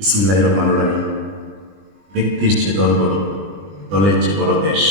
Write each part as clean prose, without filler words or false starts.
বিসমিল্লাহির রহমানির রহিম। ব্যক্তির চেয়ে দল বড়, দলের চেয়ে বড় দেশ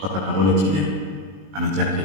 কথাটা বলেছিলেন আমি যাকে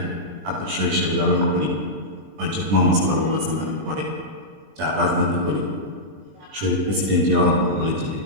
আদর্শ হিসেবে লালন করি হজরত মুহাম্মদ সাল্লাল্লাহু আলাইহি ওয়াসাল্লামের পরে যা রাজনীতি করি শহীদ প্রেসিডেন্ট জিয়াউর রহমান বলেছিলেন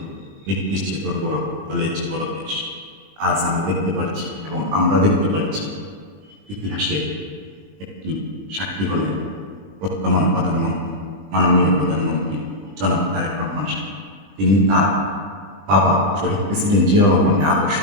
ব্যক্তির চেয়ে দল বড়, দলের চেয়ে বড় দেশ। আজ আমি দেখতে পাচ্ছি এবং আমরা দেখতে পাচ্ছি ইতিহাসে একটি সাক্ষী হলেন বর্তমান প্রধানমন্ত্রী, মাননীয় প্রধানমন্ত্রী জনাব তারেক রহমান সাহেব। তিনি তার বাবা শহীদ প্রেসিডেন্ট জিয়াউর রহমানকে আদর্শ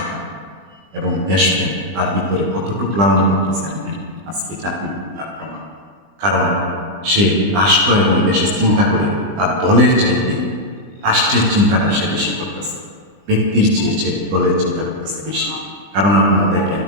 এবং দেশপ্রেম তার ভিতরে কতটুকু লালন করতেছেন আজকে জাতি তার প্রমাণ। কারণ সে রাষ্ট্র এবং দেশের চিন্তা করে তার দলের চাইতে রাষ্ট্রের চিন্তাটা সে বেশি করতেছে, ব্যক্তির চেয়ে সে দলের চিন্তা করতেছে বেশি। কারণ আপনারা দেখেন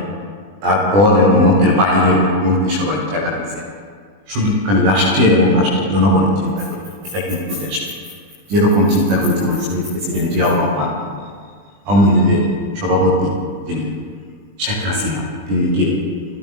তার দল এবং মতের বাহিরে মন্ত্রিসভায় জায়গা দিচ্ছে, শুধু খালি রাষ্ট্রের এবং রাষ্ট্রের জনগণের চিন্তা করে। এটা কিন্তু দেশ যেরকম চিন্তা করেছিলেন শহীদ প্রেসিডেন্ট জিয়াউর রহমান, আওয়ামী লীগের সভাপতি তিনি শেখ হাসিনা, তিনি গিয়ে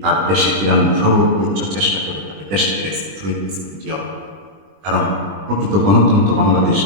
তার দেশে ফেরানোর সর্বোচ্চ চেষ্টা করে তাকে দেশে ফিরেছে শহীদ প্রেসিডেন্ট জিয়াউর রহমান। কারণ প্রকৃত গণতন্ত্র বাংলাদেশ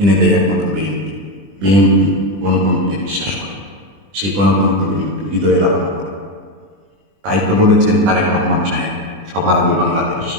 এনে দেয় একমাত্র বিএনপি। বিএনপি গণতন্ত্রে বিশ্বাস করে, সেই গণতন্ত্র বিএনপি হৃদয়ে লাভ করে। তাই তো বলেছেন তারেক রহমান সাহেব সবার আগে বাংলাদেশ।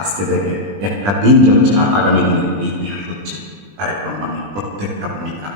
আজকে দেখে একটা দিন যাচ্ছে আর আগামী দিনে এই ইতিহাস হচ্ছে তারেক রহমানের প্রত্যেকটা ভূমিকা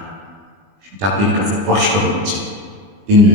জাতির কাছে কষ্ট হচ্ছে। তিনি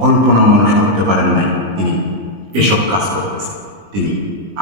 কল্পনা মানুষ করতে পারেন নাই তিনি এসব কাজ করতেছেন। তিনি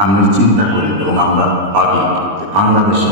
আমি চিন্তা করি এবং আমরা ভাবি যে বাংলাদেশে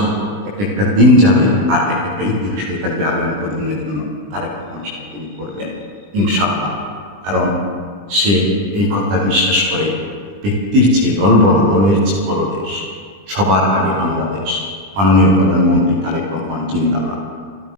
একটা দিন যাবে আর একটা ইতিহাস হয়ে থাকবে আগামী প্রজন্মের জন্য। তারেক রহমান সাহেব তিনি করবেন ইনশাআল্লাহ। কারণ সে এই কথা বিশ্বাস করে ব্যক্তির চেয়ে দল বড়, দলের চেয়ে বড় দেশ, সবার আগে বাংলাদেশ। মাননীয় প্রধানমন্ত্রী তারেক রহমান জিন্দাবাদ।